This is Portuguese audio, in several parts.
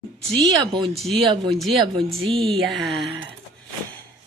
Dia, bom dia, bom dia, bom dia.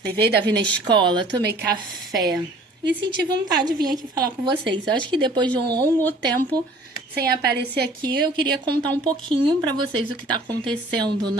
Levei Davi na escola, tomei café e senti vontade de vir aqui falar com vocês. Eu acho que depois de um longo tempo sem aparecer aqui, eu queria contar um pouquinho pra vocês o que tá acontecendo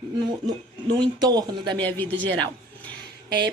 no entorno da minha vida geral.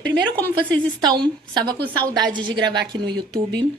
Primeiro, como vocês estão? Estava com saudade de gravar aqui no YouTube.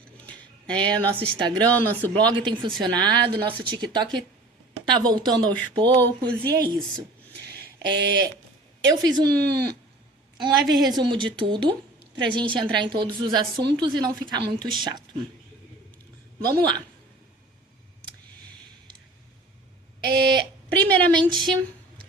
Nosso Instagram, nosso blog tem funcionado, nosso TikTok tá voltando aos poucos e é isso. Eu fiz um leve resumo de tudo pra gente entrar em todos os assuntos e não ficar muito chato. Vamos lá. Primeiramente,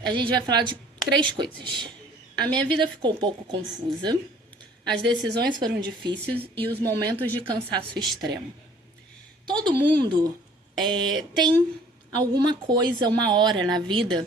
a gente vai falar de 3 coisas. A minha vida ficou um pouco confusa, as decisões foram difíceis e os momentos de cansaço extremo. Todo mundo tem alguma coisa, uma hora na vida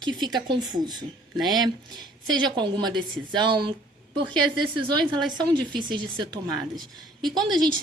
que fica confuso, né? Seja com alguma decisão, porque as decisões elas são difíceis de ser tomadas. E quando a gente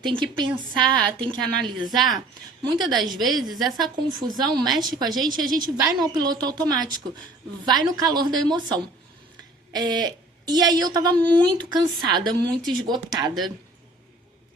tem que pensar, tem que analisar, muitas das vezes essa confusão mexe com a gente e a gente vai no piloto automático, vai no calor da emoção. E aí eu tava muito cansada, muito esgotada,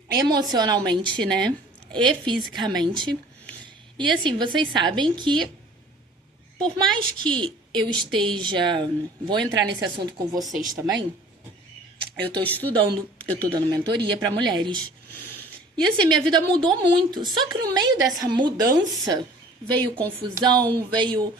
emocionalmente, né? E fisicamente. E assim, vocês sabem que por mais que eu esteja... Vou entrar nesse assunto com vocês também. Eu tô estudando, eu tô dando mentoria para mulheres. E assim, minha vida mudou muito. Só que no meio dessa mudança veio confusão, veio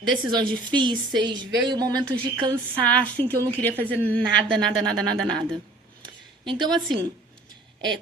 decisões difíceis, veio momentos de cansaço em que eu não queria fazer nada. Então assim,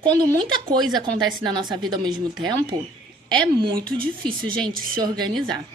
quando muita coisa acontece na nossa vida ao mesmo tempo, é muito difícil, gente, se organizar.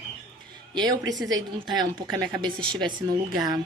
E eu precisei de um tempo que a minha cabeça estivesse no lugar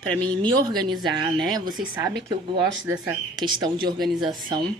pra mim me organizar, né? Vocês sabem que eu gosto dessa questão de organização.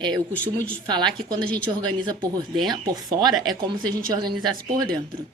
Eu costumo de falar que quando a gente organiza por fora, é como se a gente organizasse por dentro.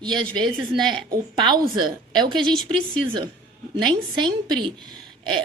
E às vezes, né, o pausa é o que a gente precisa. Nem sempre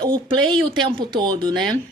o play o tempo todo, né?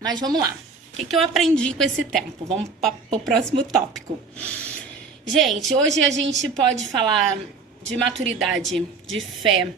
Mas vamos lá. O que eu aprendi com esse tempo? Vamos para o próximo tópico. Gente, hoje a gente pode falar de maturidade, de fé,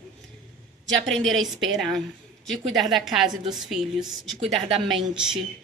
de aprender a esperar, de cuidar da casa e dos filhos, de cuidar da mente,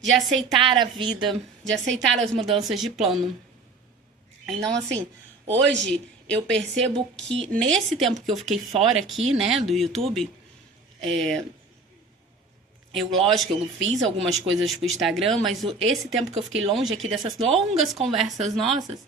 de aceitar a vida, de aceitar as mudanças de plano. Então, assim, hoje eu percebo que nesse tempo que eu fiquei fora aqui, né, do YouTube, lógico, eu fiz algumas coisas pro Instagram, mas esse tempo que eu fiquei longe aqui dessas longas conversas nossas,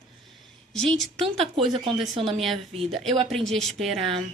gente, tanta coisa aconteceu na minha vida. Eu aprendi a esperar,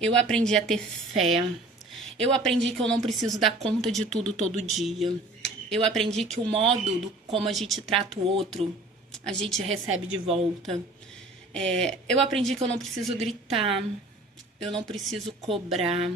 eu aprendi a ter fé, eu aprendi que eu não preciso dar conta de tudo todo dia. Eu aprendi que o modo como a gente trata o outro, a gente recebe de volta. Eu aprendi que eu não preciso gritar, eu não preciso cobrar.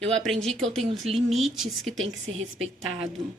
Eu aprendi que eu tenho os limites que tem que ser respeitado.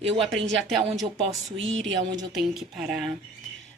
Eu aprendi até onde eu posso ir e aonde eu tenho que parar.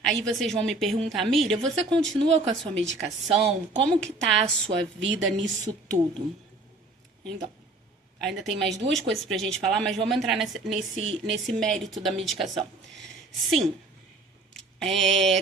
Aí vocês vão me perguntar, Miriam, você continua com a sua medicação? Como que tá a sua vida nisso tudo? Então, ainda tem mais 2 coisas pra gente falar, mas vamos entrar nesse mérito da medicação. Sim.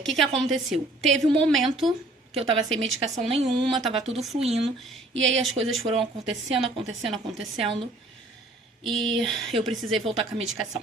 O que aconteceu? Teve um momento que eu tava sem medicação nenhuma, tava tudo fluindo, e aí as coisas foram acontecendo, e eu precisei voltar com a medicação.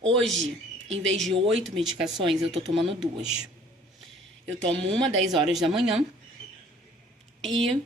Hoje, em vez de 8 medicações, eu tô tomando 2. Eu tomo uma 10 horas da manhã e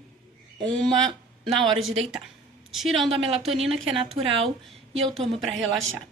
uma na hora de deitar. Tirando a melatonina, que é natural, e eu tomo pra relaxar.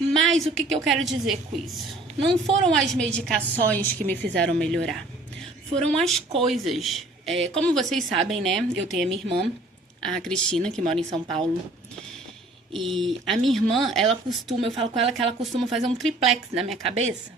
Mas o que eu quero dizer com isso? Não foram as medicações que me fizeram melhorar. Foram as coisas. Como vocês sabem, né? Eu tenho a minha irmã, a Cristina, que mora em São Paulo. E a minha irmã, eu falo com ela que ela costuma fazer um triplex na minha cabeça.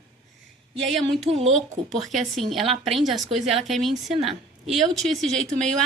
E aí é muito louco, porque assim, ela aprende as coisas e ela quer me ensinar. E eu tinha esse jeito meio,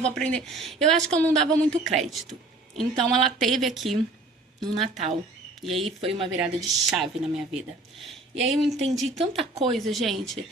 vou aprender. Eu acho que eu não dava muito crédito. Então ela teve aqui no Natal. E aí foi uma virada de chave na minha vida. E aí eu entendi tanta coisa, gente.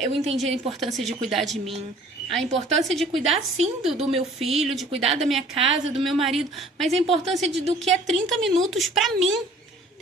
Eu entendi a importância de cuidar de mim. A importância de cuidar, sim, do meu filho, de cuidar da minha casa, do meu marido. Mas a importância do que é 30 minutos pra mim.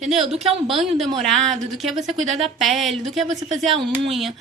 Entendeu? Do que é um banho demorado, do que é você cuidar da pele, do que é você fazer a unha,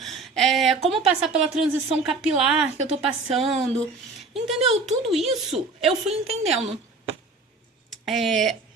como passar pela transição capilar que eu tô passando. Entendeu? Tudo isso eu fui entendendo.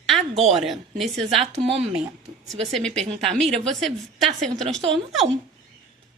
Agora, nesse exato momento, se você me perguntar, Mira, você tá sem um transtorno? Não.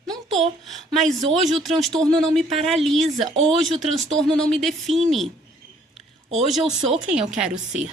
Não tô. Mas hoje o transtorno não me paralisa. Hoje o transtorno não me define. Hoje eu sou quem eu quero ser.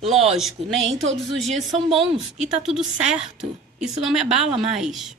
Lógico, nem todos os dias são bons. E tá tudo certo. Isso não me abala mais.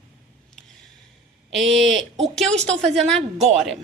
O que eu estou fazendo agora?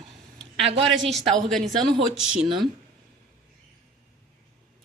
Agora a gente está organizando rotina.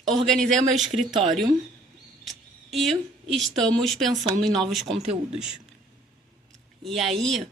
Organizei o meu escritório. E estamos pensando em novos conteúdos. E aí,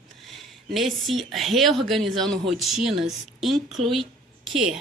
nesse reorganizando rotinas, inclui que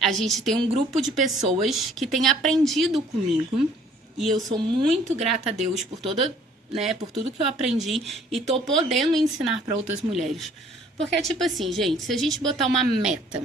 a gente tem um grupo de pessoas que tem aprendido comigo. E eu sou muito grata a Deus por por tudo que eu aprendi e tô podendo ensinar para outras mulheres. Porque é tipo assim, gente, se a gente botar uma meta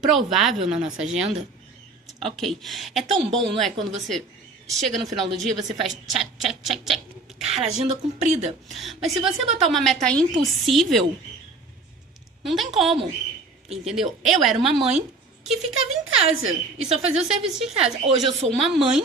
provável na nossa agenda, ok. É tão bom, não é? Quando você chega no final do dia, você faz check, check, check, check. Cara, agenda comprida. Mas se você botar uma meta impossível, não tem como. Entendeu? Eu era uma mãe que ficava em casa e só fazia o serviço de casa. Hoje eu sou uma mãe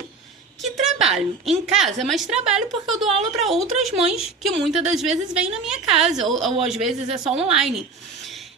que trabalho em casa, mas trabalho porque eu dou aula para outras mães que muitas das vezes vêm na minha casa, ou às vezes é só online.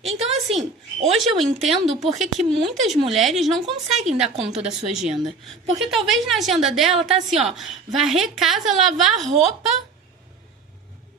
Então, assim, hoje eu entendo porque que muitas mulheres não conseguem dar conta da sua agenda. Porque talvez na agenda dela tá assim, ó, varrer casa, lavar roupa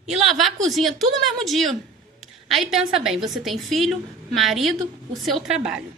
e lavar a cozinha, tudo no mesmo dia. Aí pensa bem, você tem filho, marido, o seu trabalho.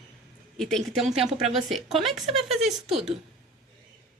E tem que ter um tempo pra você. Como é que você vai fazer isso tudo?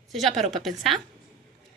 Você já parou pra pensar?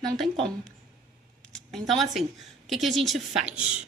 Não tem como. Então, assim, o que a gente faz?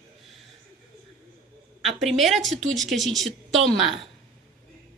A primeira atitude que a gente toma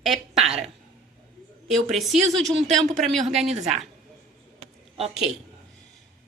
é eu preciso de um tempo para me organizar. Ok,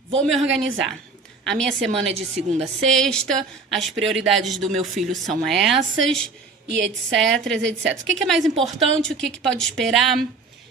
vou me organizar. A minha semana é de segunda a sexta, as prioridades do meu filho são essas, e etc, etc. O que é mais importante, o que pode esperar?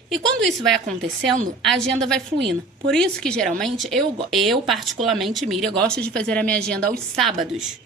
E quando isso vai acontecendo, a agenda vai fluindo. Por isso que, geralmente, eu particularmente, Miriam, gosto de fazer a minha agenda aos sábados.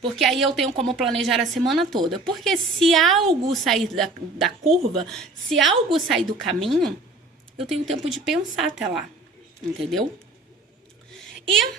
Porque aí eu tenho como planejar a semana toda. Porque se algo sair da curva, se algo sair do caminho, eu tenho tempo de pensar até lá. Entendeu? E,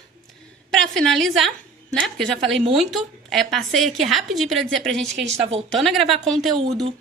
pra finalizar, né? Porque já falei muito, passei aqui rapidinho pra dizer pra gente que a gente tá voltando a gravar conteúdo.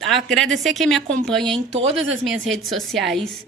Agradecer quem me acompanha em todas as minhas redes sociais.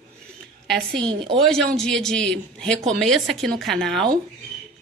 Assim, hoje é um dia de recomeço aqui no canal,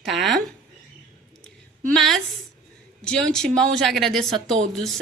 tá? Mas, de antemão, já agradeço a todos,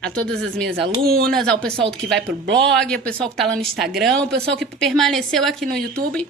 a todas as minhas alunas, ao pessoal que vai pro blog, ao pessoal que tá lá no Instagram, ao pessoal que permaneceu aqui no YouTube.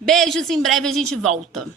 Beijos, em breve a gente volta.